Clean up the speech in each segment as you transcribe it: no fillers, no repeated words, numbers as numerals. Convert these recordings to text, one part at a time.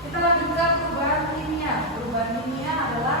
Kita lanjut ke perubahan kimia. Perubahan kimia adalah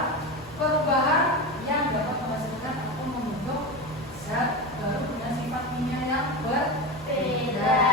perubahan yang dapat menghasilkan atau membentuk zat baru dengan sifat kimia yang berbeda.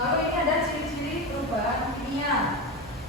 Lalu ini ada ciri-ciri perubahan kimia.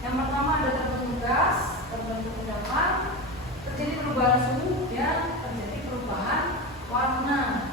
Yang pertama ada terbentuk gas, terbentuk kudapan, terjadi perubahan suhu, dan terjadi perubahan warna.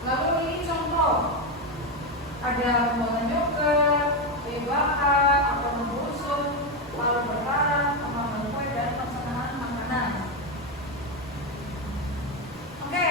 Lalu ini contoh, ada pembuatan yogurt, kue bakar, apel busuk, palu berkarat, pemakan kue, dan pesanan makanan. Oke,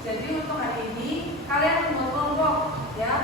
jadi untuk hari ini kalian membuat kelompok ya.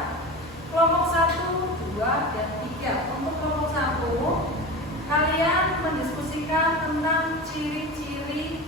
Kelompok 1, 2, dan 3. Untuk kelompok 1, kalian mendiskusikan tentang ciri-ciri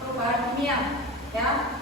perubahan kimia ya.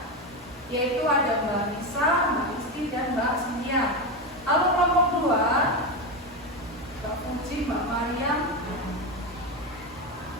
Yaitu ada Mbak Nisa, Mbak Isti, dan Mbak Sintia. Lalu kelompok 2, Mbak Puji, Mbak Mariam,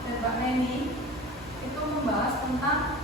dan Mbak Neni itu membahas tentang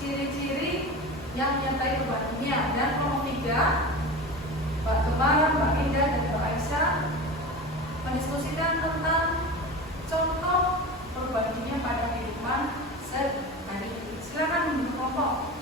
ciri-ciri yang menyertai perubahan kimia. Dan kelompok 3, Mbak Gemara, Mbak Indah, dan Mbak Aisyah mendiskusikan tentang contoh perubahan kimia pada kehidupan sehari-hari. Silakan membentuk kelompok.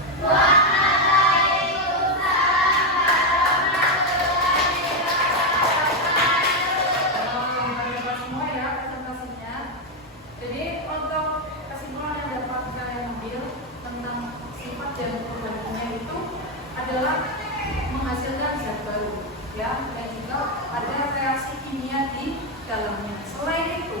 dalamnya. Selain itu,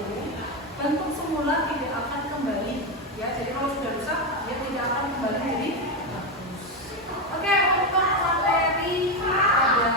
bentuk semula tidak akan kembali, ya. Jadi kalau sudah rusak, dia tidak akan kembali jadi bagus. Oke, untuk materi pada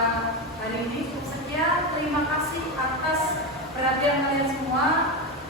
hari ini cukup sekian. Terima kasih atas perhatian kalian semua.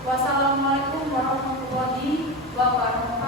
Wassalamualaikum warahmatullahi wabarakatuh.